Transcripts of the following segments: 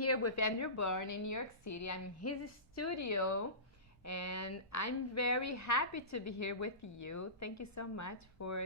here with Andrew Byrne in New York City. I'm in his studio, and I'm very happy to be here with you. Thank you so much for,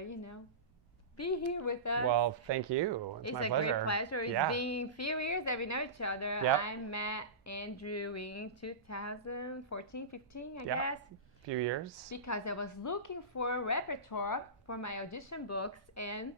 be here with us. Well, thank you. It's my pleasure. Great pleasure. It's been a few years that we know each other. Yep. I met Andrew in 2014, 15, I guess. A few years. Because I was looking for a repertoire for my audition books, and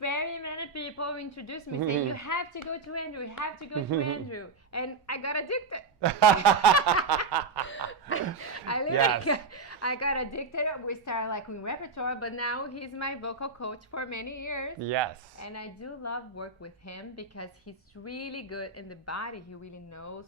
very many people introduced me saying, you have to go to Andrew, you have to go to Andrew. And I got addicted. I got addicted. We started like with repertoire, but now he's my vocal coach for many years. Yes. And I do love work with him because he's really good in the body. He really knows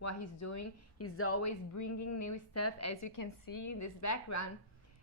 what he's doing. He's always bringing new stuff. As you can see in this background,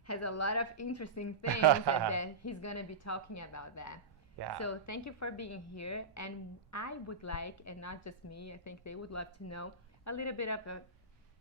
has a lot of interesting things that he's going to be talking about that. Yeah. So thank you for being here. And I would like, and not just me, I think they would love to know a little bit about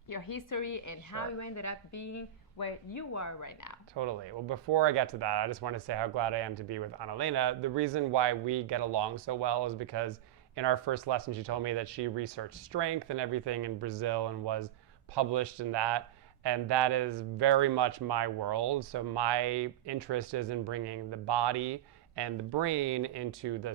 your history and how you ended up being where you are right now. Totally. Well, before I get to that, I just want to say how glad I am to be with Anelena. The reason why we get along so well is because in our first lesson, she told me that she researched strength and everything in Brazil and was published in that. And that is very much my world. So my interest is in bringing the body and the brain into the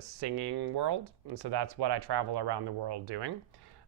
singing world. And so that's what I travel around the world doing.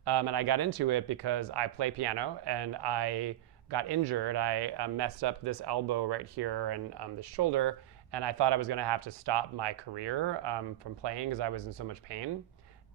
And I got into it because I play piano and I got injured. I messed up this elbow right here and the shoulder. And I thought I was going to have to stop my career from playing because I was in so much pain.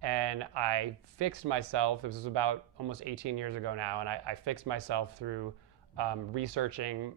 And I fixed myself. This was about almost 18 years ago now. And I fixed myself through researching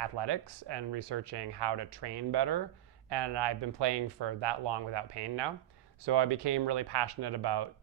athletics and researching how to train better. And I've been playing for that long without pain now. So I became really passionate about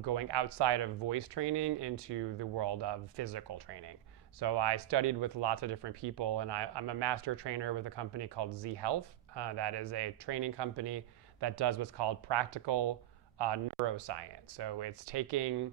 going outside of voice training into the world of physical training. So I studied with lots of different people, and I'm a master trainer with a company called Z Health. That is a training company that does what's called practical neuroscience. So it's taking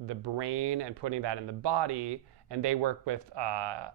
the brain and putting that in the body, and they work with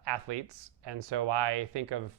athletes. And so I think of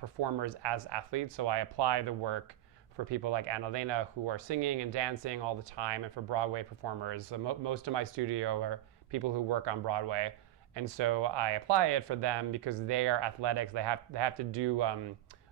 performers as athletes. So I apply the work for people like Anelena who are singing and dancing all the time, and for Broadway performers. So most of my studio are people who work on Broadway. And so I apply it for them because they are athletics. They have to do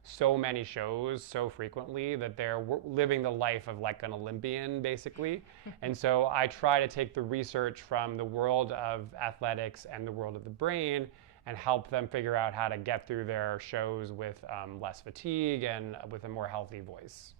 so many shows so frequently that they're living the life of like an Olympian, basically. And so I try to take the research from the world of athletics and the world of the brain and help them figure out how to get through their shows with less fatigue and with a more healthy voice.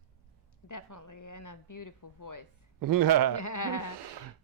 Definitely, and a beautiful voice. Yeah.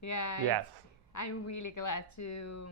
Yes. I'm really glad to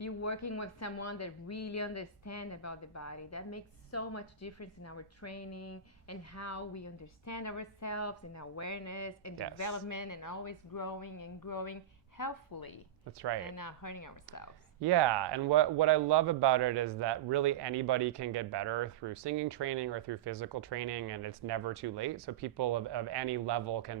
be working with someone that really understands about the body. That makes so much difference in our training and how we understand ourselves and awareness and development and always growing healthfully. That's right. And not hurting ourselves. Yeah, and what I love about it is that really anybody can get better through singing training or through physical training, and it's never too late. So people of any level can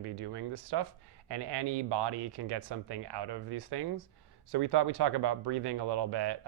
be doing this stuff, and any body can get something out of these things. So we thought we'd talk about breathing a little bit.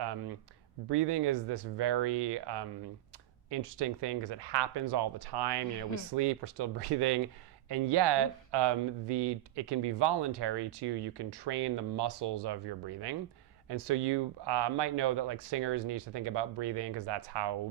Breathing is this very interesting thing because it happens all the time. You know, we sleep, we're still breathing. And yet, it can be voluntary too. You can train the muscles of your breathing. And so you might know that like singers need to think about breathing because that's how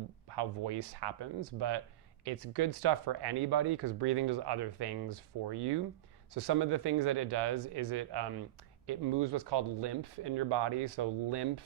voice happens. But it's good stuff for anybody because breathing does other things for you. So some of the things that it does is it moves what's called lymph in your body. So lymph,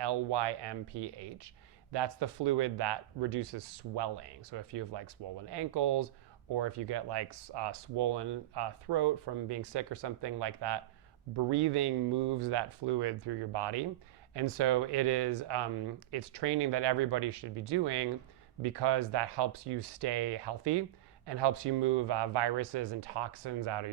L-Y-M-P-H. That's the fluid that reduces swelling. So if you have like swollen ankles, or if you get like swollen throat from being sick or something like that, breathing moves that fluid through your body. And so it's training that everybody should be doing because that helps you stay healthy and helps you move viruses and toxins out of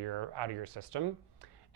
your system.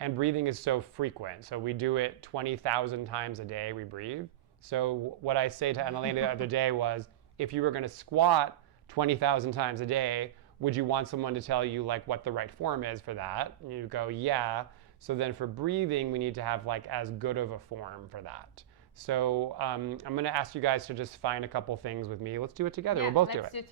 And breathing is so frequent. So we do it 20,000 times a day, we breathe. So what I say to Anelena the other day was, if you were going to squat 20,000 times a day, would you want someone to tell you like what the right form is for that? And you go, yeah. So then for breathing, we need to have like as good of a form for that. So I'm going to ask you guys to just find a couple things with me. Let's do it together. Yeah, We'll both do let's it. do it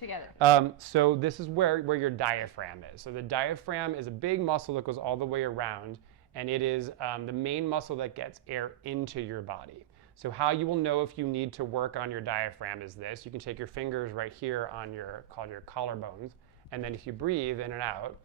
together. So this is where your diaphragm is. So the diaphragm is a big muscle that goes all the way around, and it is the main muscle that gets air into your body. So how you will know if you need to work on your diaphragm is this. You can take your fingers right here on called your collarbones, and then if you breathe in and out,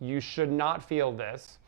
you should not feel this.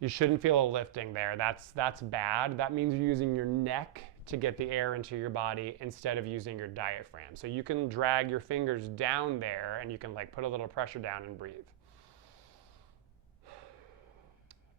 You shouldn't feel a lifting there. That's bad. That means you're using your neck to get the air into your body instead of using your diaphragm. So you can drag your fingers down there and you can like put a little pressure down and breathe.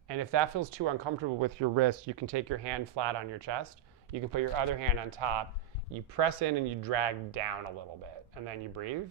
And if that feels too uncomfortable with your wrist, you can take your hand flat on your chest. You can put your other hand on top. You press in and you drag down a little bit, and then you breathe.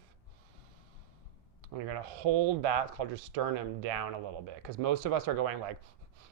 And you're going to hold that, it's called your sternum, down a little bit, because most of us are going like,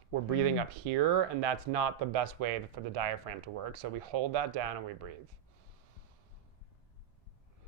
we're breathing up here, and that's not the best way for the diaphragm to work. So we hold that down and we breathe.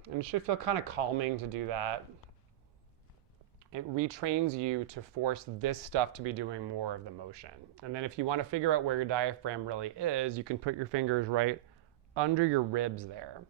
And it should feel kind of calming to do that. It retrains you to force this stuff to be doing more of the motion. And then if you want to figure out where your diaphragm really is, you can put your fingers right under your ribs there.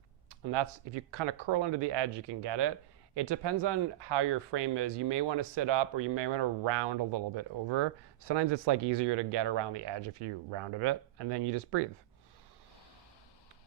And that's, if you kind of curl under the edge, you can get it. It depends on how your frame is. You may want to sit up or you may want to round a little bit over. Sometimes it's like easier to get around the edge if you round a bit, and then you just breathe.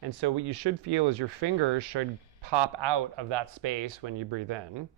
And so what you should feel is your fingers should pop out of that space when you breathe in.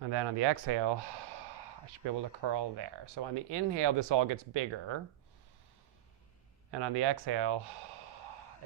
And then on the exhale, I should be able to curl there. So on the inhale, this all gets bigger. And on the exhale,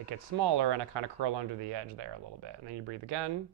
it gets smaller and I kind of curl under the edge there a little bit. And then you breathe again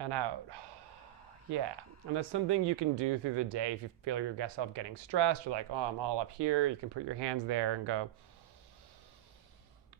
and out. Yeah. And that's something you can do through the day if you feel yourself getting stressed. You're like, oh, I'm all up here. You can put your hands there and go,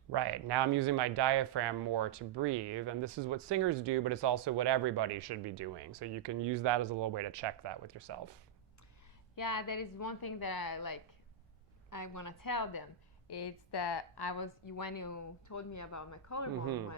right, now I'm using my diaphragm more to breathe. And this is what singers do, but it's also what everybody should be doing. So you can use that as a little way to check that with yourself. Yeah, that is one thing that I want to tell them. It's that when you told me about my collarbone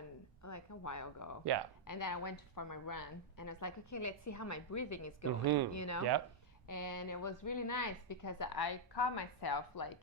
like a while ago. Yeah. And then I went for my run and I was like, okay, let's see how my breathing is going, you know? Yep. And it was really nice because I caught myself like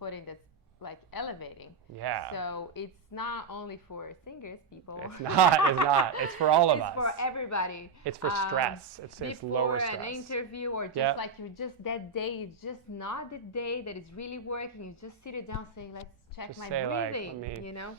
putting this, like elevating. Yeah. So it's not only for singers, people. It's not. It's for all of us. It's for everybody. It's for stress. It's lower stress. Before an interview or just like you're just that day, it's just not the day that is really working. You just sit it down, say, let's check just my say, breathing, like, let me you know?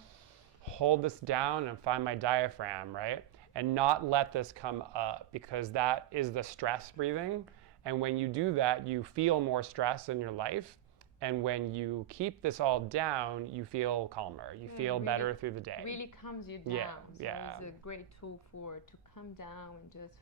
hold this down and find my diaphragm, right? And not let this come up, because that is the stress breathing. And when you do that, you feel more stress in your life. And when you keep this all down, you feel calmer. You feel really better through the day. Really calms you down. So it's a great tool to calm down and just.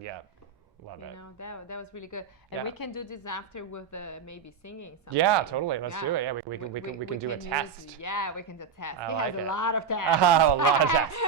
Yeah, love it. You know, that was really good. And we can do this after with maybe singing something. Yeah, totally. Let's do it. Yeah, we can do a test. Yeah, we can do a test. I He like has it. a lot of tests. A lot of tests.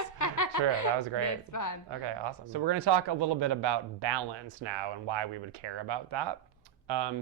Sure, that was great. It's fun. Okay, awesome. So we're going to talk a little bit about balance now and why we would care about that.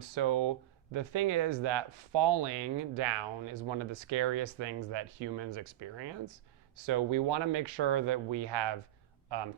So the thing is that falling down is one of the scariest things that humans experience. So we want to make sure that we have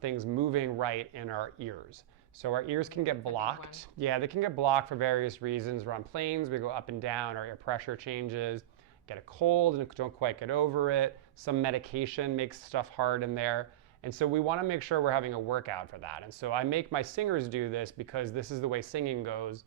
things moving right in our ears. So our ears can get blocked. Yeah, they can get blocked for various reasons. We're on planes, we go up and down, our air pressure changes, get a cold and don't quite get over it. Some medication makes stuff hard in there. And so we want to make sure we're having a workout for that. And so I make my singers do this because this is the way singing goes.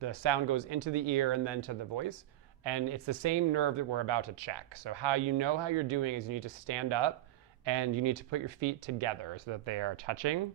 The sound goes into the ear and then to the voice. And it's the same nerve that we're about to check. So how you know how you're doing is you need to stand up and you need to put your feet together so that they are touching.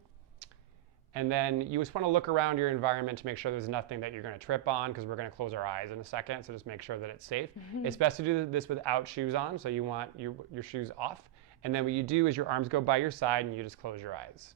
And then you just want to look around your environment to make sure there's nothing that you're going to trip on, because we're going to close our eyes in a second. So just make sure that it's safe. It's best to do this without shoes on. So you want your shoes off. And then what you do is your arms go by your side and you just close your eyes.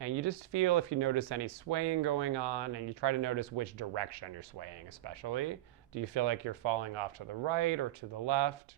And you just feel if you notice any swaying going on, and you try to notice which direction you're swaying especially. Do you feel like you're falling off to the right or to the left?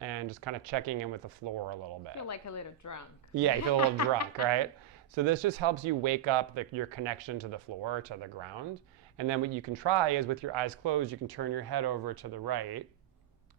And just kind of checking in with the floor a little bit. I feel like a little drunk. Yeah, you feel a little drunk, right? So this just helps you wake up your connection to the floor, to the ground. And then what you can try is with your eyes closed, you can turn your head over to the right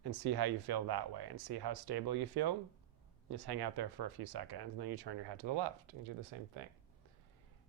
and see how you feel that way and see how stable you feel. Just hang out there for a few seconds, and then you turn your head to the left and do the same thing.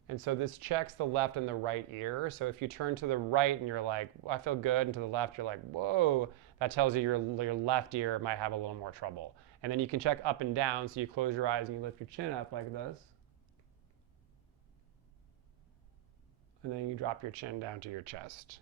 And so this checks the left and the right ear. So if you turn to the right and you're like, well, I feel good, and to the left you're like, whoa, that tells you your left ear might have a little more trouble. And then you can check up and down, so you close your eyes and you lift your chin up like this. And then you drop your chin down to your chest.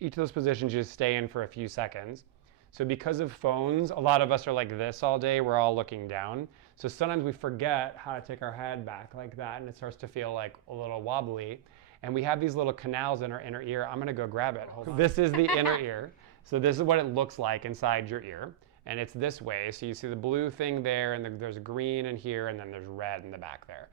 Each of those positions you just stay in for a few seconds. So because of phones, a lot of us are like this all day, we're all looking down. So sometimes we forget how to take our head back like that, and it starts to feel like a little wobbly. And we have these little canals in our inner ear. I'm gonna go grab it, hold on. This is the inner ear. So this is what it looks like inside your ear. And it's this way. So you see the blue thing there, and there's green in here, and then there's red in the back there.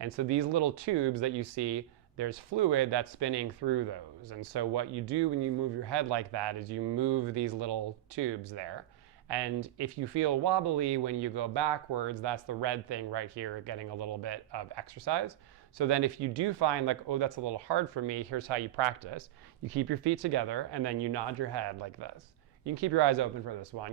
And so these little tubes that you see, there's fluid that's spinning through those. And so what you do when you move your head like that is you move these little tubes there. And if you feel wobbly when you go backwards, that's the red thing right here getting a little bit of exercise. So then if you do find like, oh, that's a little hard for me, here's how you practice. You keep your feet together and then you nod your head like this. You can keep your eyes open for this one.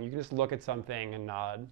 You can just look at something and nod.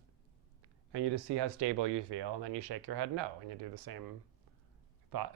And you just see how stable you feel. And then you shake your head no. And you do the same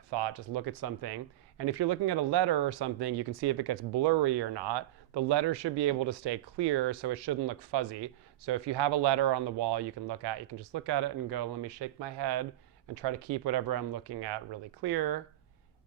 thought, just look at something. And if you're looking at a letter or something, you can see if it gets blurry or not. The letter should be able to stay clear, so it shouldn't look fuzzy. So if you have a letter on the wall you can just look at it and go, let me shake my head and try to keep whatever I'm looking at really clear.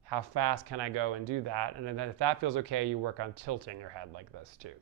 How fast can I go and do that? And then if that feels okay, you work on tilting your head like this too.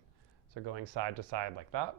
So going side to side like that.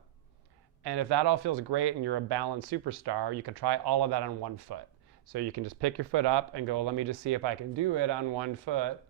And if that all feels great and you're a balanced superstar, you can try all of that on one foot. So you can just pick your foot up and go, let me just see if I can do it on one foot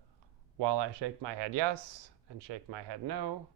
while I shake my head yes and shake my head no,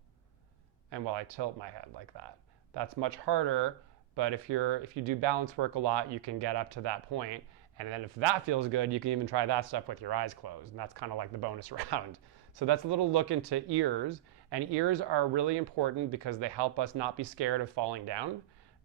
and while I tilt my head like that. That's much harder, but if you do balance work a lot, you can get up to that point. And then if that feels good, you can even try that stuff with your eyes closed, and that's kind of like the bonus round. So that's a little look into ears, and ears are really important because they help us not be scared of falling down.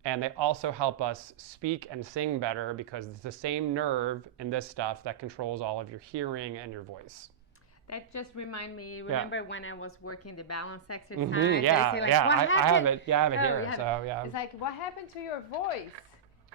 And they also help us speak and sing better because it's the same nerve in this stuff that controls all of your hearing and your voice. That just reminded me, remember when I was working the balance exercise? Mm-hmm, yeah, say, like, yeah, what I have happened? it. Yeah, I have it Oh, here. you have So it. yeah. It's like, what happened to your voice?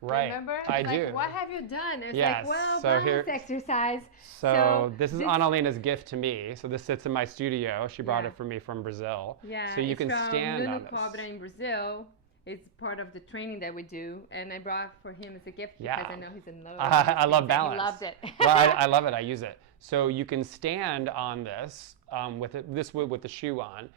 Right. Remember? I It's do. like, what have you done? It's Yes. like, well, So balance exercise. So this is Anelena's gift to me. So this sits in my studio. She brought Yeah. it for me from Brazil. Yeah, So you it's can from stand Nuno on this. Cobra in Brazil. It's part of the training that we do, and I brought for him as a gift Yeah. because I know he's in love. I love balance. He loved it. Well, I love it. I use it. So you can stand on this with the shoe on,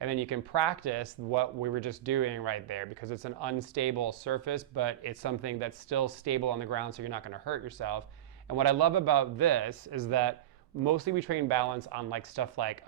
and then you can practice what we were just doing right there because it's an unstable surface, but it's something that's still stable on the ground, so you're not going to hurt yourself. And what I love about this is that mostly we train balance on like stuff like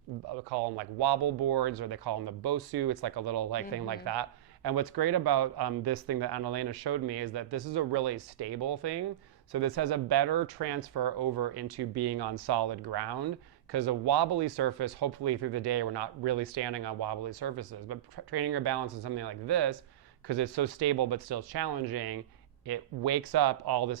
we call them like wobble boards, or they call them the Bosu. It's like a little like thing like that. And what's great about this thing that Anelena showed me is that this is a really stable thing. So this has a better transfer over into being on solid ground, because a wobbly surface, hopefully through the day, we're not really standing on wobbly surfaces. But training your balance in something like this, because it's so stable but still challenging, it wakes up all this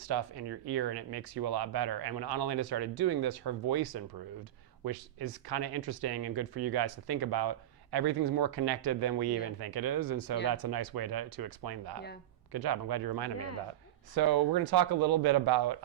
stuff in your ear and it makes you a lot better. And when Anelena started doing this, her voice improved, which is kind of interesting and good for you guys to think about. Everything's more connected than we even think it is, and so that's a nice way to explain that. Yeah. Good job. I'm glad you reminded me of that. So we're going to talk a little bit about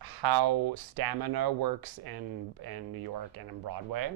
how stamina works in New York and in Broadway.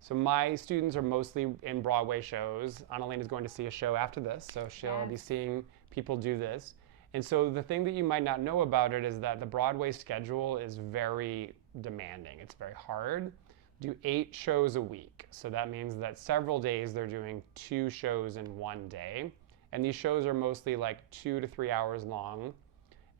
So my students are mostly in Broadway shows. Anelena is going to see a show after this, so she'll be seeing people do this. And so the thing that you might not know about it is that the Broadway schedule is very demanding. It's very hard. Do 8 shows a week. So that means that several days they're doing 2 shows in one day. And these shows are mostly like 2 to 3 hours long.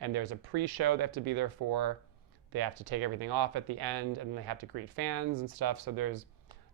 And there's a pre-show they have to be there for. They have to take everything off at the end, and they have to greet fans and stuff. So there's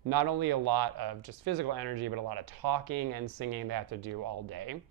not only a lot of just physical energy, but a lot of talking and singing they have to do all day.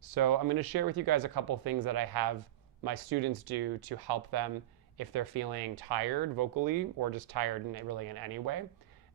So I'm going to share with you guys a couple things that I have my students do to help them if they're feeling tired vocally or just tired in any way.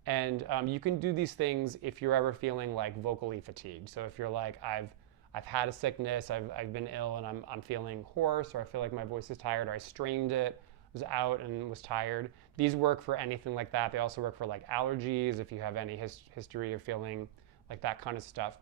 And you can do these things if you're ever feeling like vocally fatigued. So if you're like, I've had a sickness, I've been ill and I'm feeling hoarse, or I feel like my voice is tired, or I strained it, was out and was tired. These work for anything like that. They also work for like allergies, if you have any history of feeling like that kind of stuff.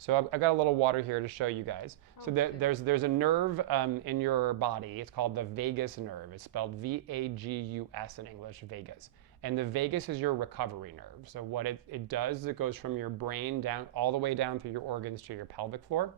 So I've got a little water here to show you guys. So there's a nerve in your body. It's called the vagus nerve. It's spelled V-A-G-U-S in English, vagus. And the vagus is your recovery nerve. So what it does is it goes from your brain down all the way down through your organs to your pelvic floor.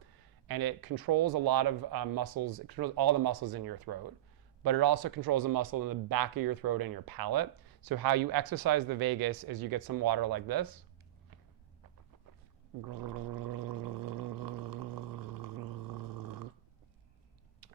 And it controls a lot of muscles. It controls all the muscles in your throat. But it also controls a muscle in the back of your throat and your palate. So how you exercise the vagus is you get some water like this.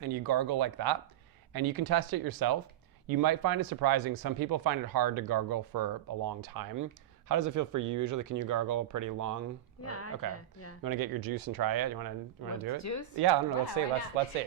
And you gargle like that. And you can test it yourself. You might find it surprising. Some people find it hard to gargle for a long time. How does it feel for you usually? Can you gargle pretty long? Yeah, okay. I can, yeah. You want to get your juice and try it? You want to do it? Juice? Yeah, I don't know. Yeah, Let's see. why Let's see.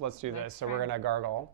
Let's do this. So we're gonna gargle.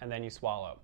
And then you swallow.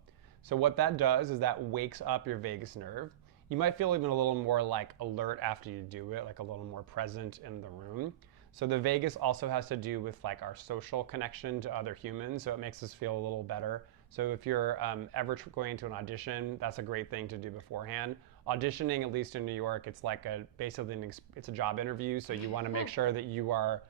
So what that does is that wakes up your vagus nerve. You might feel even a little more like alert after you do it, like a little more present in the room. So the vagus also has to do with like our social connection to other humans, so it makes us feel a little better. So if you're ever going to an audition, that's a great thing to do beforehand. Auditioning, at least in New York, it's like basically it's a job interview, so you want to make sure that you are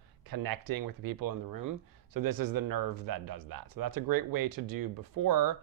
connecting with the people in the room. So this is the nerve that does that. So that's a great way to do before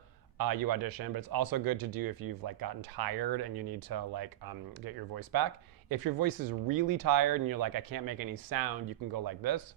you audition, but it's also good to do if you've like gotten tired and you need to like get your voice back. If your voice is really tired and you're like, I can't make any sound, you can go like this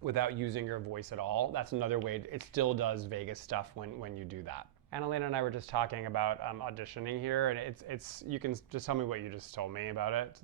without using your voice at all. That's another way. It still does vagus stuff when you do that. Anelena and I were just talking about auditioning here, and it's you can just tell me what you just told me about it.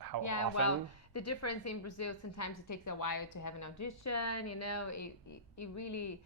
How often? Well, the difference in Brazil, sometimes it takes a while to have an audition. You know, it really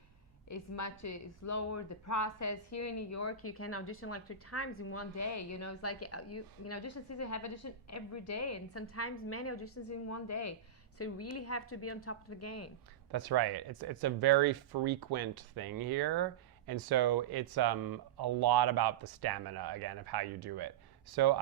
is much slower, the process. Here in New York, you can audition like 3 times in one day. You know, it's like audition season have audition every day, and sometimes many auditions in one day. So you really have to be on top of the game. That's right. It's a very frequent thing here, and so it's a lot about the stamina again of how you do it. So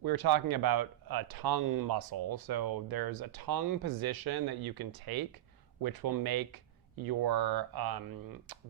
we were talking about a tongue muscle. So there's a tongue position that you can take, which will make your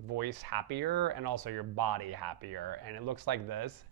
voice happier and also your body happier. And it looks like this.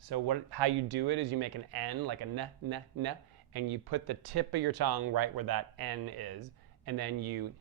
So how you do it is you make an N, like a n, and you put the tip of your tongue right where that N is, and then you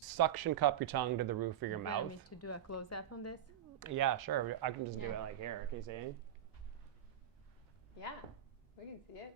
suction cup your tongue to the roof of your mouth. I need to do a close-up on this? Yeah, sure. I can just do it like here. Can you see? Yeah, we can see it.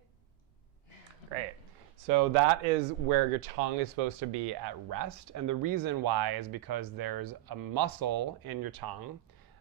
Great. So that is where your tongue is supposed to be at rest. And the reason why is because there's a muscle in your tongue.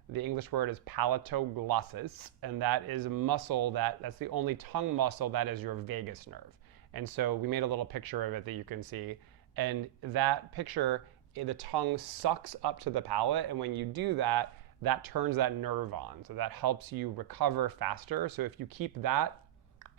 The English word is palatoglossus, and that is a muscle that's the only tongue muscle that is your vagus nerve. And so we made a little picture of it that you can see. And that picture, the tongue sucks up to the palate, and when you do that, that turns that nerve on. So that helps you recover faster. So if you keep that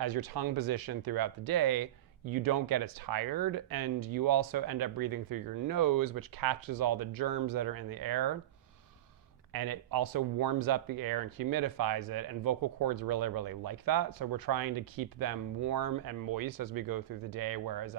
as your tongue position throughout the day, you don't get as tired, and you also end up breathing through your nose, which catches all the germs that are in the air. And it also warms up the air and humidifies it, and vocal cords really, really like that. So we're trying to keep them warm and moist as we go through the day, whereas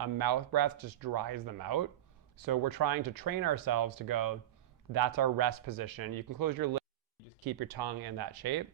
a mouth breath just dries them out. So we're trying to train ourselves to go, that's our rest position. You can close your lips, you just keep your tongue in that shape,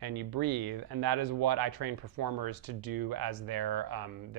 and you breathe. And that is what I train performers to do as their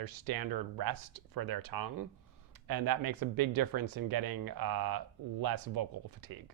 standard rest for their tongue. And that makes a big difference in getting less vocal fatigue.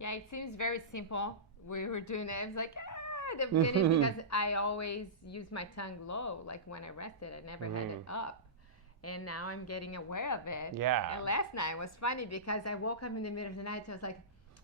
Yeah, it seems very simple. We were doing it. I was like, at the beginning, because I always use my tongue low. Like when I rested, I never had it up. And now I'm getting aware of it. Yeah. And last night was funny because I woke up in the middle of the night and I was like,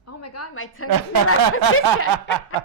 oh my God, my tongue is not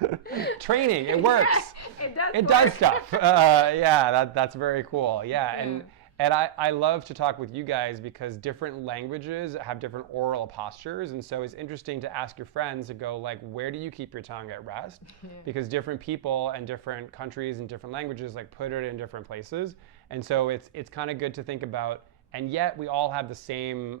position. Training, it works. Yeah, it does stuff. Yeah, that's very cool. Yeah, and I love to talk with you guys because different languages have different oral postures, and so it's interesting to ask your friends to go like, where do you keep your tongue at rest? Because different people and different countries and different languages like put it in different places, and so it's kind of good to think about. And yet we all have the same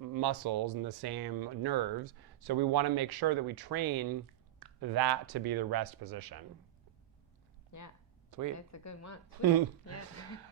muscles and the same nerves, so we want to make sure that we train that to be the rest position. Yeah. Sweet. That's a good one. Sweet. Yeah.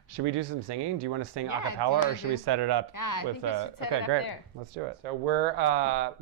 Should we do some singing? Do you want to sing a Yeah, cappella, or should we set it up I with think we should set okay, it up great. there. Let's do it. So we're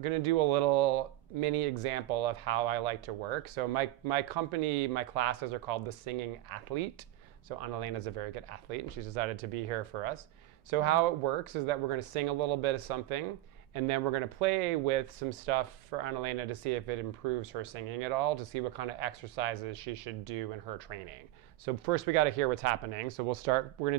going to do a little mini example of how I like to work. So my company, my classes are called the Singing Athlete. So Anelena is a very good athlete, and she's decided to be here for us. So how it works is that we're going to sing a little bit of something, and then we're going to play with some stuff for Anelena to see if it improves her singing at all, to see what kind of exercises she should do in her training. So first we got to hear what's happening. So we're going to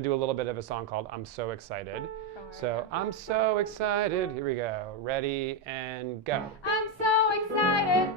do a little bit of a song called I'm So Excited. So I'm so excited. Here we go. Ready and go. I'm so excited,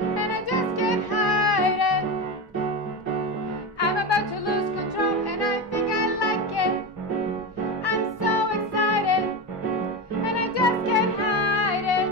and I just can't hide it. I'm about to lose control, and I think I like it. I'm so excited, and I just can't hide it.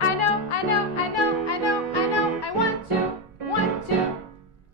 I know, I want to.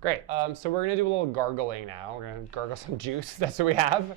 Great. So we're going to do a little gargling now. We're going to gargle some juice. That's what we have.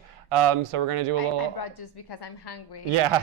So we're going to do a little... I brought juice because I'm hungry. Yeah,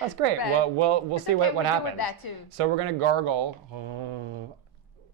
that's great. But We'll see what happens. Do with that too. So we're going to gargle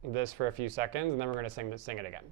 this for a few seconds, and then we're going to sing it again.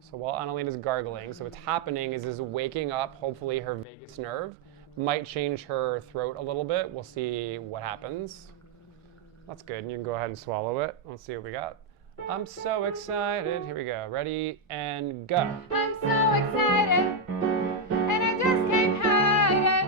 So while Anelena's gargling, so what's happening is waking up, hopefully, her vagus nerve. Might change her throat a little bit. We'll see what happens. That's good. And you can go ahead and swallow it. Let's see what we got. I'm so excited. Here we go. Ready and go. I'm so excited, and I just can't hide it.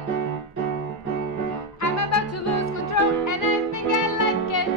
I'm about to lose control, and I think I like it.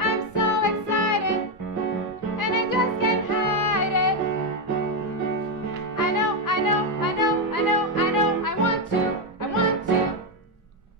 I'm so excited, and I just can't hide it. I know, I want to.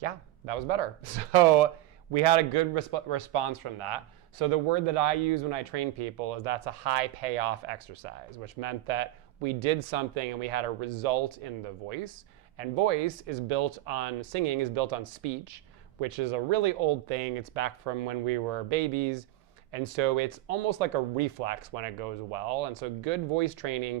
Yeah, that was better. So we had a good response from that. So the word that I use when I train people is that's a high payoff exercise, which meant that we did something and we had a result in the voice. And voice is built on, singing is built on speech, which is a really old thing. It's back from when we were babies. And so it's almost like a reflex when it goes well. And so good voice training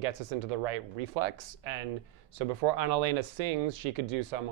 gets us into the right reflex. And so before Anelena sings, she could do some,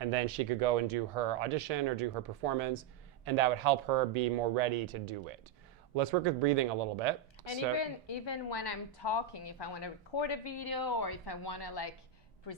and then she could go and do her audition or do her performance. And that would help her be more ready to do it. Let's work with breathing a little bit. And even when I'm talking, if I want to record a video or if I want to like do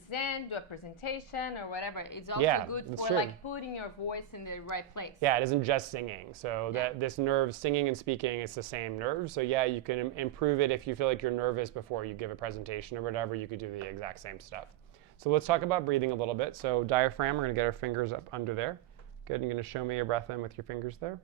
a presentation or whatever, it's also good for like putting your voice in the right place. Yeah, it isn't just singing. So this nerve, singing and speaking, it's the same nerve. So yeah, you can improve it if you feel like you're nervous before you give a presentation or whatever. You could do the exact same stuff. So let's talk about breathing a little bit. So diaphragm, we're going to get our fingers up under there. Good, you're going to show me your breath in with your fingers there.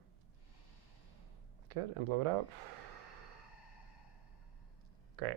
Good, and blow it out. Great.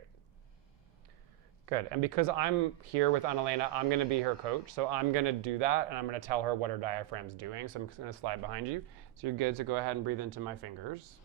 Good, and because I'm here with Anelena, I'm going to be her coach, so I'm going to do that, and I'm going to tell her what her diaphragm's doing, so I'm just going to slide behind you. So you're good, so go ahead and breathe into my fingers.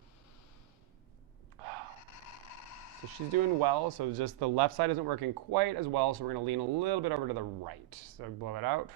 So she's doing well, so just the left side isn't working quite as well, so we're going to lean a little bit over to the right. So blow it out.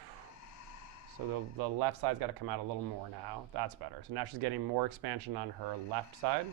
So the left side's got to come out a little more now. That's better. So now she's getting more expansion on her left side.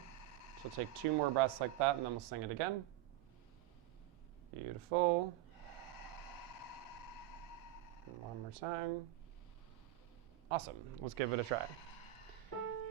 She'll take 2 more breaths like that, and then we'll sing it again. Beautiful. One more time. Awesome. Let's give it a try.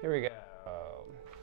Here we go.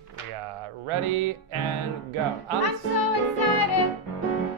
We got ready and go. I'm so excited,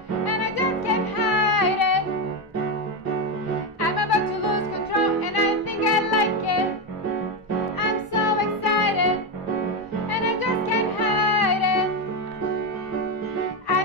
and I just can't hide it. I'm about to lose control, and I think I like it. I'm so excited, and I just can't hide it. I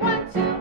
want to.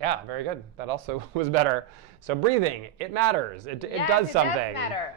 Yeah, very good. That also was better. So breathing, it matters. It does something. It does matter.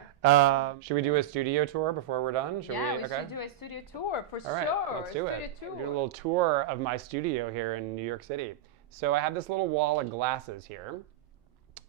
Should we do a studio tour before we're done? Should do a studio tour for sure. All right, let's do it. We're doing a little tour of my studio here in New York City. So I have this little wall of glasses here.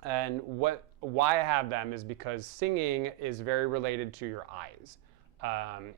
And why I have them is because singing is very related to your eyes.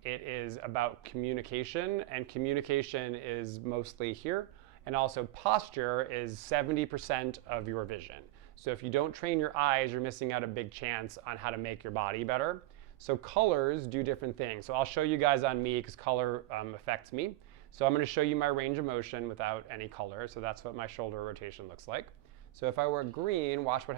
It is about communication, and communication is mostly here. And also posture is 70% of your vision. So if you don't train your eyes, you're missing out a big chance on how to make your body better. So colors do different things. So I'll show you guys on me because color affects me. So I'm going to show you my range of motion without any color. So that's what my shoulder rotation looks like. So if I were green, watch what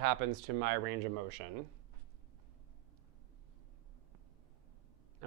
happens to my range of motion.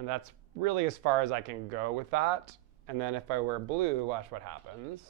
And that's really as far as I can go with that. And then if I wear blue, watch what happens.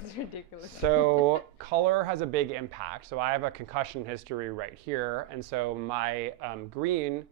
That's ridiculous. So color has a big impact. So I have a concussion history right here. And so my green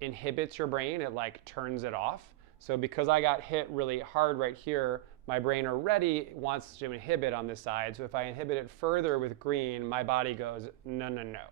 inhibits your brain. It like turns it off. So because I got hit really hard right here, my brain already wants to inhibit on this side. So if I inhibit it further with green, my body goes, no, no, no.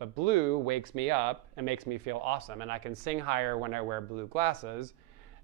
But blue wakes me up and makes me feel awesome. And I can sing higher when I wear blue glasses.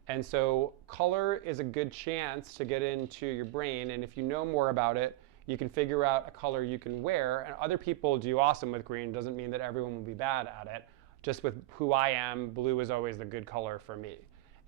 And so color is a good chance to get into your brain. And if you know more about it, you can figure out a color you can wear. And other people do awesome with green. Doesn't mean that everyone will be bad at it. Just with who I am, blue is always the good color for me.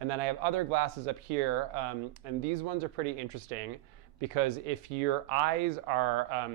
And then I have other glasses up here, and these ones are pretty interesting because if your eyes are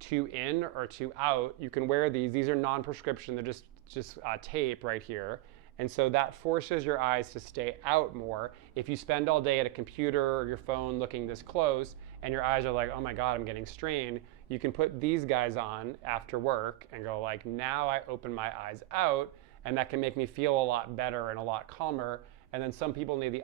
too in or too out, you can wear these. These are non-prescription, they're just tape right here. And so that forces your eyes to stay out more. If you spend all day at a computer or your phone looking this close and your eyes are like, oh my God, I'm getting strained, you can put these guys on after work and go like, now I open my eyes out, and that can make me feel a lot better and a lot calmer. And then some people need the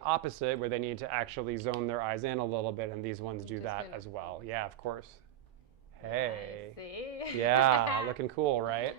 opposite, where they need to actually zone their eyes in a little bit, and these ones do that as well. Yeah, of course. Hey. See? Yeah, looking cool, right?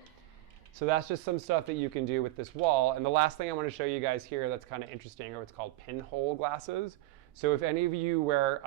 So that's just some stuff that you can do with this wall. And the last thing I want to show you guys here that's kind of interesting are what's called pinhole glasses. So if any of you wear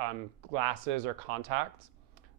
glasses or contacts,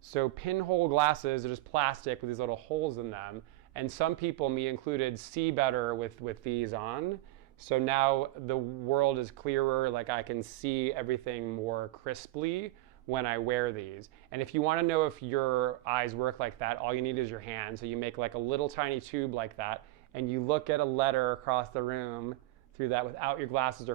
so pinhole glasses are just plastic with these little holes in them. And some people, me included, see better with these on. So now the world is clearer, like I can see everything more crisply when I wear these. And if you want to know if your eyes work like that, all you need is your hand. So you make like a little tiny tube like that, and you look at a letter across the room through that without your glasses or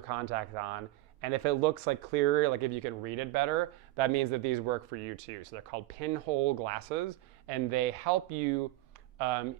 contacts on. And if it looks like clearer, like if you can read it better, that means that these work for you too. So they're called pinhole glasses, and they help you to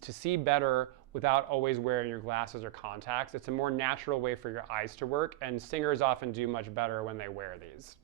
see better without always wearing your glasses or contacts. It's a more natural way for your eyes to work, and singers often do much better when they wear these.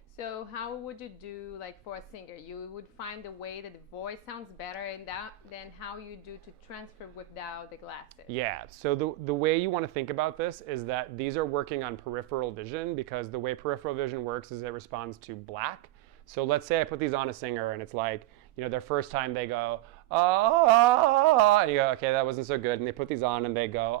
So how would you do, like for a singer, you would find a way that the voice sounds better and than how you do to transfer without the glasses? Yeah, so the way you want to think about this is that these are working on peripheral vision, because the way peripheral vision works is it responds to black. So let's say I put these on a singer and it's like, you know, their first time they go, oh, and you go, okay, that wasn't so good. And they put these on and they go,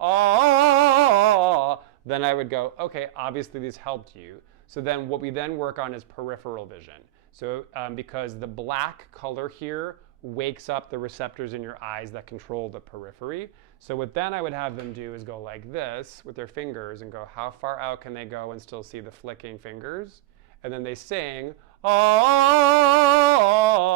oh, then I would go, okay, obviously these helped you. So then what we then work on is peripheral vision. So because the black color here wakes up the receptors in your eyes that control the periphery. So what then I would have them do is go like this with their fingers and go, how far out can they go and still see the flicking fingers? And then they sing, oh,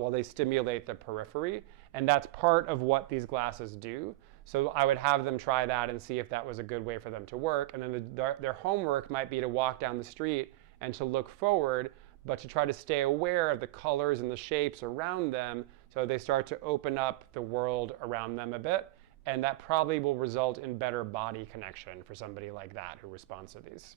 while they stimulate the periphery. And that's part of what these glasses do. So I would have them try that and see if that was a good way for them to work. And then their homework might be to walk down the street and to look forward, but to try to stay aware of the colors and the shapes around them, so they start to open up the world around them a bit. And that probably will result in better body connection for somebody like that who responds to these.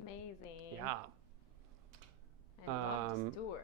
Amazing. Yeah. I love this tour.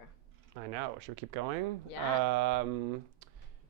I know. Should we keep going? Yeah.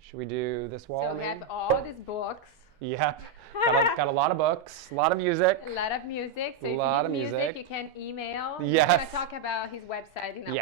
Should we do this wall? So we have all these books. Yep. Got a lot of books, a lot of music. A lot of music. So A if lot you of need music. you can email. Yes. We're going to talk about his website in a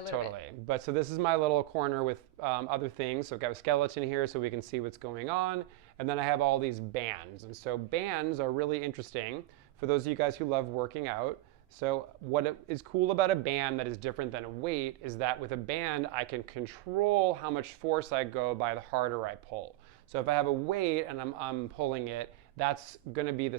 little totally. bit. But so this is my little corner with other things. So I've got a skeleton here so we can see what's going on. And then I have all these bands. And so bands are really interesting for those of you guys who love working out. So what is cool about a band that is different than a weight is that with a band, I can control how much force I go by the harder I pull. So if I have a weight and I'm pulling it, that's going to be the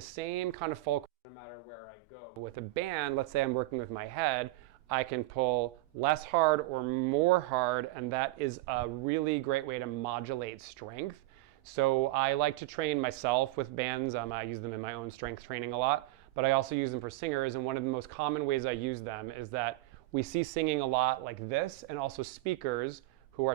same kind of fulcrum no matter where I go. With a band, let's say I'm working with my head, I can pull less hard or more hard, and that is a really great way to modulate strength. So I like to train myself with bands. I use them in my own strength training a lot. But I also use them for singers, and one of the most common ways I use them is that we see singing a lot like this, and also speakers who are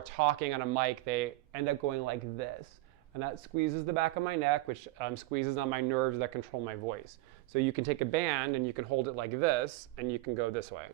talking on a mic, they end up going like this. And that squeezes the back of my neck, which squeezes on my nerves that control my voice. So you can take a band and you can hold it like this, and you can go this way.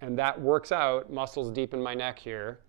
And that works out muscles deep in my neck here,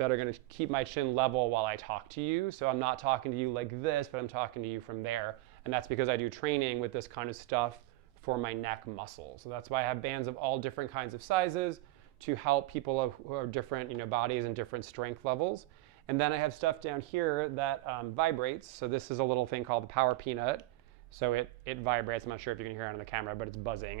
that are going to keep my chin level while I talk to you. So I'm not talking to you like this, but I'm talking to you from there. And that's because I do training with this kind of stuff for my neck muscle. So that's why I have bands of all different kinds of sizes to help people who are different, bodies and different strength levels. And then I have stuff down here that vibrates. So this is a little thing called the Power Peanut. So it vibrates. I'm not sure if you can hear it on the camera, but it's buzzing.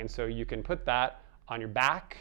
And so you can put that on your back.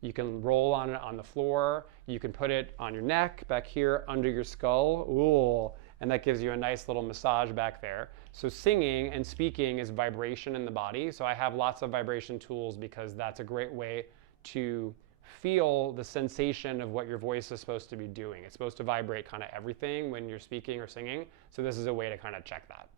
You can roll on it on the floor. You can put it on your neck, back here, under your skull. Ooh, and that gives you a nice little massage back there. So singing and speaking is vibration in the body. So I have lots of vibration tools because that's a great way to feel the sensation of what your voice is supposed to be doing. It's supposed to vibrate kind of everything when you're speaking or singing. So this is a way to kind of check that.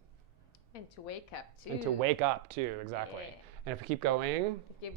And to wake up too. And to wake up too, exactly. Yeah. And if we keep going. We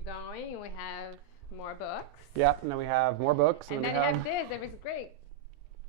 have more books. Yep, and then we have more books. And then we have this, that was great.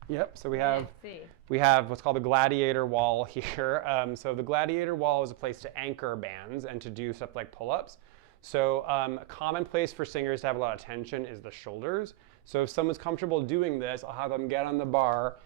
Yep, so we have what's called the Gladiator Wall here. So the Gladiator Wall is a place to anchor bands and to do stuff like pull-ups. So a common place for singers to have a lot of tension is the shoulders. So if someone's comfortable doing this, I'll have them get on the bar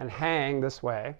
and hang this way.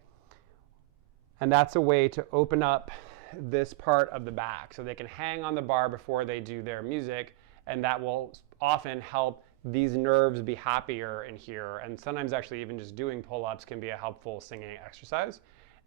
And that's a way to open up this part of the back. So they can hang on the bar before they do their music, and that will often help these nerves be happier in here. And sometimes actually even just doing pull-ups can be a helpful singing exercise.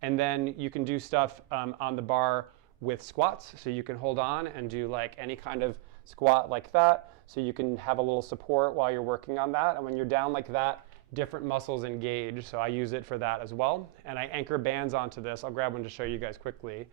And then you can do stuff on the bar with squats. So you can hold on and do like any kind of squat like that. So you can have a little support while you're working on that. And when you're down like that, different muscles engage. So I use it for that as well. And I anchor bands onto this. I'll grab one to show you guys quickly.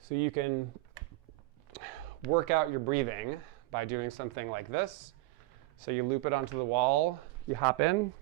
So you can work out your breathing by doing something like this. So you loop it onto the wall, you hop in.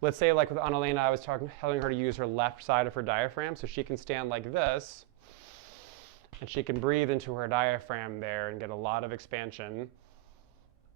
Let's say like with Anelena, I was telling her to use her left side of her diaphragm, so she can stand like this, and she can breathe into her diaphragm there and get a lot of expansion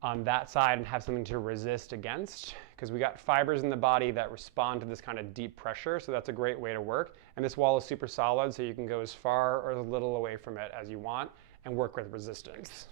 on that side and have something to resist against, because we got fibers in the body that respond to this kind of deep pressure, so that's a great way to work. And this wall is super solid, so you can go as far or as little away from it as you want and work with resistance.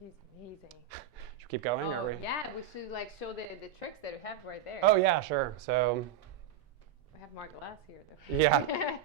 He's amazing. Should we keep going? Oh, or we... Yeah, we should like show the tricks that we have right there. Oh yeah, sure. So we have more glass here though. Yeah.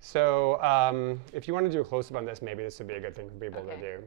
So if you want to do a close-up on this, maybe this would be a good thing for people to do.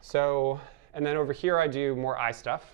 So, and then over here I do more eye stuff.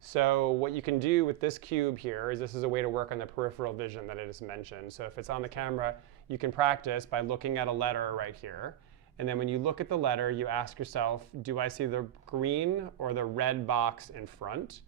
So what you can do with this cube here is this is a way to work on the peripheral vision that I just mentioned. So if it's on the camera, you can practice by looking at a letter right here. And then when you look at the letter, you ask yourself, do I see the green or the red box in front?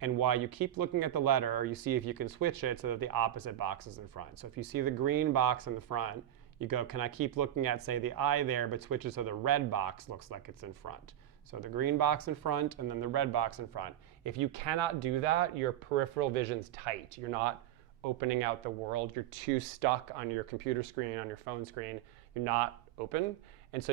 And while you keep looking at the letter, you see if you can switch it so that the opposite box is in front. So if you see the green box in the front, you go, can I keep looking at, say, the eye there, but switch it so the red box looks like it's in front? So the green box in front and then the red box in front. If you cannot do that, your peripheral vision's tight. You're not opening out the world. You're too stuck on your computer screen, on your phone screen. You're not open. And so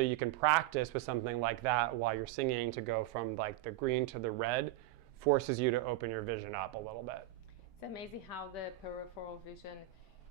you can practice with something like that while you're singing to go from like the green to the red, forces you to open your vision up a little bit. It's amazing how the peripheral vision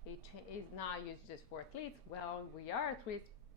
is not used just for athletes. Well, we are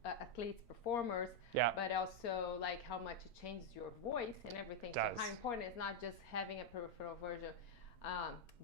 athletes, performers, but also like how much it changes your voice and everything. So how important it's not just having a peripheral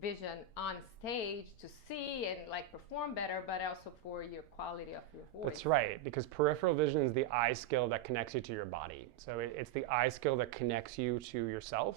vision on stage to see and like perform better, but also for your quality of your voice. That's right, because peripheral vision is the eye skill that connects you to your body. So it's the eye skill that connects you to yourself.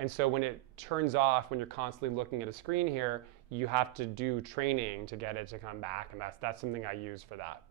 And so when it turns off, when you're constantly looking at a screen here, you have to do training to get it to come back, and that's something I use for that.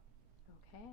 Okay,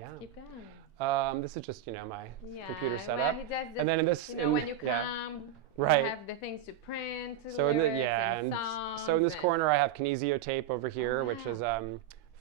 let's keep going. This is just my computer setup. Well, he does this, and then in this, when you come, you have the things to print. So in this corner, I have Kinesio Tape over here, which is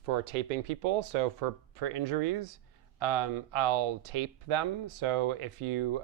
for taping people. So for injuries, I'll tape them. So if you,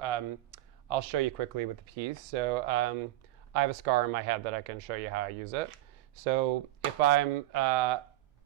I'll show you quickly with the piece. So I have a scar in my head that I can show you how I use it. So if I'm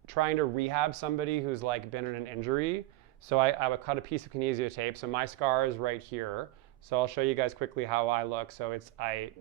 trying to rehab somebody who's like been in an injury, so I would cut a piece of Kinesio Tape. So my scar is right here. So I'll show you guys quickly how I look. So this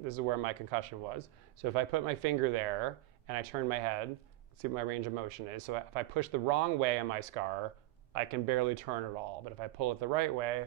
is where my concussion was. So if I put my finger there and I turn my head, see what my range of motion is. So if I push the wrong way on my scar, I can barely turn at all. But if I pull it the right way,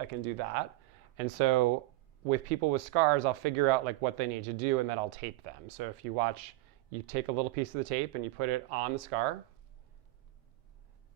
I can do that. And so with people with scars, I'll figure out like what they need to do, and then I'll tape them. So if you watch, you take a little piece of the tape and you put it on the scar,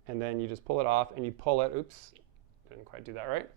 and then you just pull it off and you pull it. Oops, didn't quite do that right.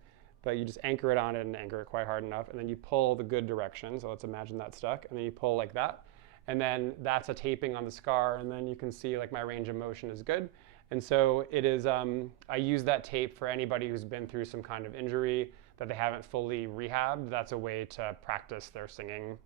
But you just anchor it on it and anchor it quite hard enough, and then you pull the good direction. So let's imagine that's stuck, and then you pull like that. And then that's a taping on the scar, and then you can see like my range of motion is good. And so it is, I use that tape for anybody who's been through some kind of injury that they haven't fully rehabbed. That's a way to practice their singing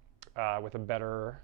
with a better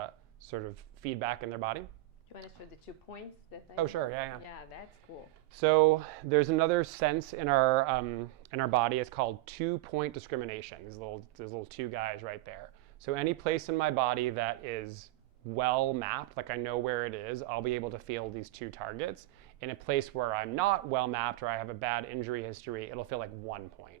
sort of feedback in their body. You want to show the 2 points? Oh, sure, yeah. Yeah, that's cool. So there's another sense in our body. It's called 2-point discrimination. There's little 2 guys right there. So any place in my body that is well mapped, like I know where it is, I'll be able to feel these 2 targets. In a place where I'm not well mapped or I have a bad injury history, it'll feel like 1 point.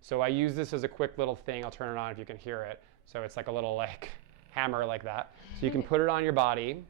So I use this as a quick little thing. I'll turn it on if you can hear it. So it's like a little like hammer like that. So you can put it on your body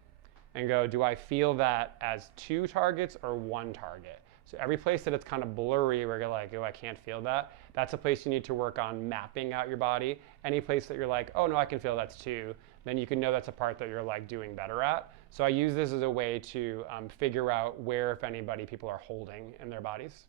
and go, do I feel that as 2 targets or 1 target? So every place that it's kind of blurry where you're like, oh, I can't feel that, that's a place you need to work on mapping out your body. Any place that you're like, oh no, I can feel that's 2, then you can know that's a part that you're like doing better at. So I use this as a way to figure out where, if anybody, people are holding in their bodies.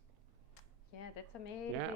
Yeah, that's amazing. Yeah.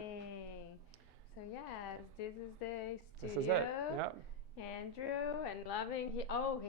So yes, this is the studio. This is it, yep. Andrew, and loving, he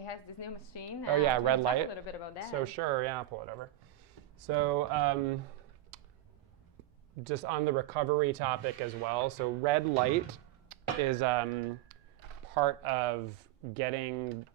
has this new machine. Oh yeah, Can red you light. talk a little bit about that? So sure, yeah, I'll pull it over. So just on the recovery topic as well. So red light is part of getting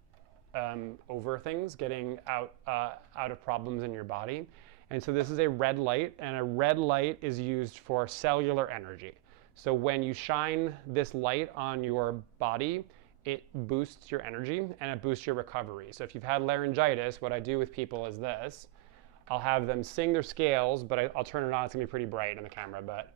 over things, getting out of problems in your body. And so this is a red light, and a red light is used for cellular energy. So when you shine this light on your body, it boosts your energy and it boosts your recovery. So if you've had laryngitis, what I do with people is this. I'll have them sing their scales, but I'll turn it on. It's gonna be pretty bright in the camera, but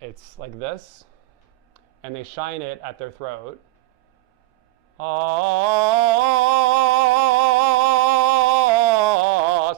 it's like this. And they shine it at their throat.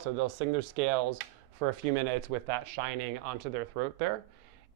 So they'll sing their scales for a few minutes with that shining onto their throat there,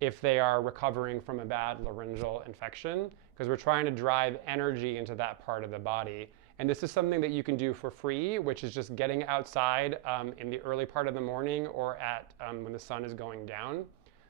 if they are recovering from a bad laryngeal infection, because we're trying to drive energy into that part of the body. And this is something that you can do for free, which is just getting outside in the early part of the morning or at when the sun is going down.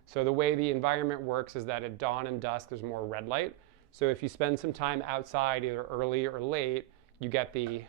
So the way the environment works is that at dawn and dusk, there's more red light. So if you spend some time outside, either early or late, you get the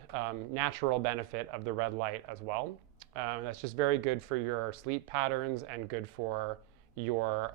natural benefit of the red light as well. That's just very good for your sleep patterns and good for your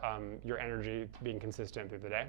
energy being consistent through the day.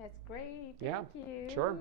That's great. Yeah, Thank you. sure.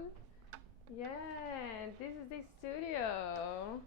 Yeah, this is the studio.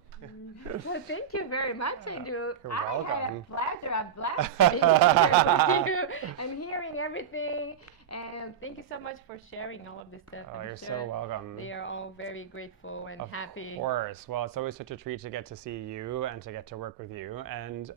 So thank you very much, Andrew. You're I welcome. had a pleasure, a blast being here with you and hearing everything. And thank you so much for sharing all of this stuff. Oh, I'm you're sure so welcome. They are all very grateful and happy. Of course. Well, it's always such a treat to get to see you and to get to work with you. And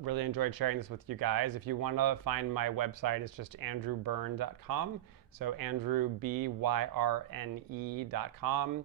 really enjoyed sharing this with you guys. If you want to find my website, it's just andrewbyrne.com. So andrewbyrne.com.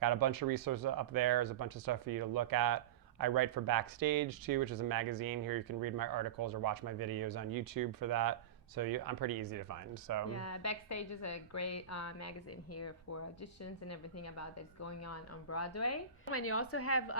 Got a bunch of resources up there. There's a bunch of stuff for you to look at. I write for Backstage too, which is a magazine. Here you can read my articles or watch my videos on YouTube for that. So I'm pretty easy to find. So yeah, Backstage is a great magazine here for auditions and everything about that's going on Broadway. And you also have,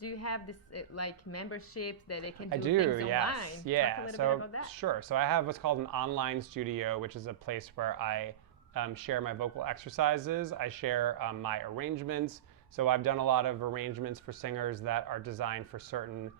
do you have this like memberships that they can do things yes. online? Yeah. Talk a little So bit about that. sure. So I have what's called an online studio, which is a place where I share my vocal exercises. I share my arrangements. So I've done a lot of arrangements for singers that are designed for certain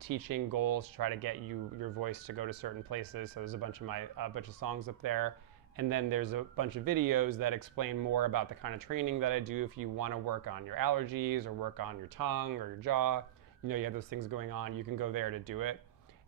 teaching goals to try to get your voice to go to certain places. So there's a bunch of bunch of songs up there. And then there's a bunch of videos that explain more about the kind of training that I do if you want to work on your allergies or work on your tongue or your jaw. You know, you have those things going on, you can go there to do it.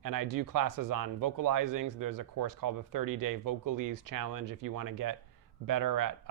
And I do classes on vocalizing. So there's a course called the 30-Day Vocalese Challenge. If you want to get better at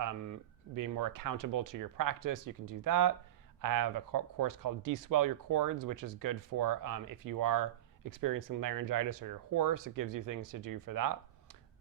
being more accountable to your practice, you can do that. I have a course called Deswell Your Chords, which is good for if you are experiencing laryngitis or you're hoarse. It gives you things to do for that.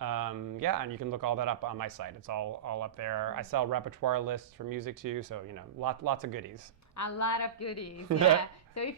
Yeah, and you can look all that up on my site. It's all up there. I sell repertoire lists for music too, so you know, lots of goodies. A lot of goodies, yeah. So if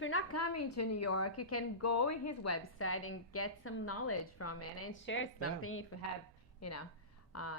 you're not coming to New York, you can go in his website and get some knowledge from it and share something. If you have,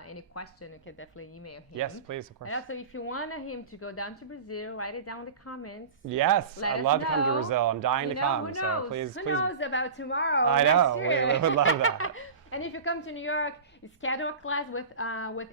any question, you can definitely email him. Yes, please, of course. And also, if you want him to go down to Brazil, write it down in the comments. Yes, I'd love to come to Brazil. I'm dying to come. Who knows? So please, Who knows about tomorrow? I know. We would love that. And if you come to New York, schedule a class with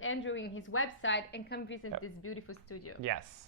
Andrew in his website and come visit this beautiful studio. Yes.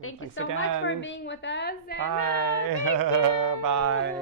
Thank you Thanks so again. much for being with us. Bye. Thank you. Bye.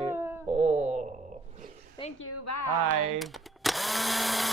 Oh. Thank you. Bye. Bye.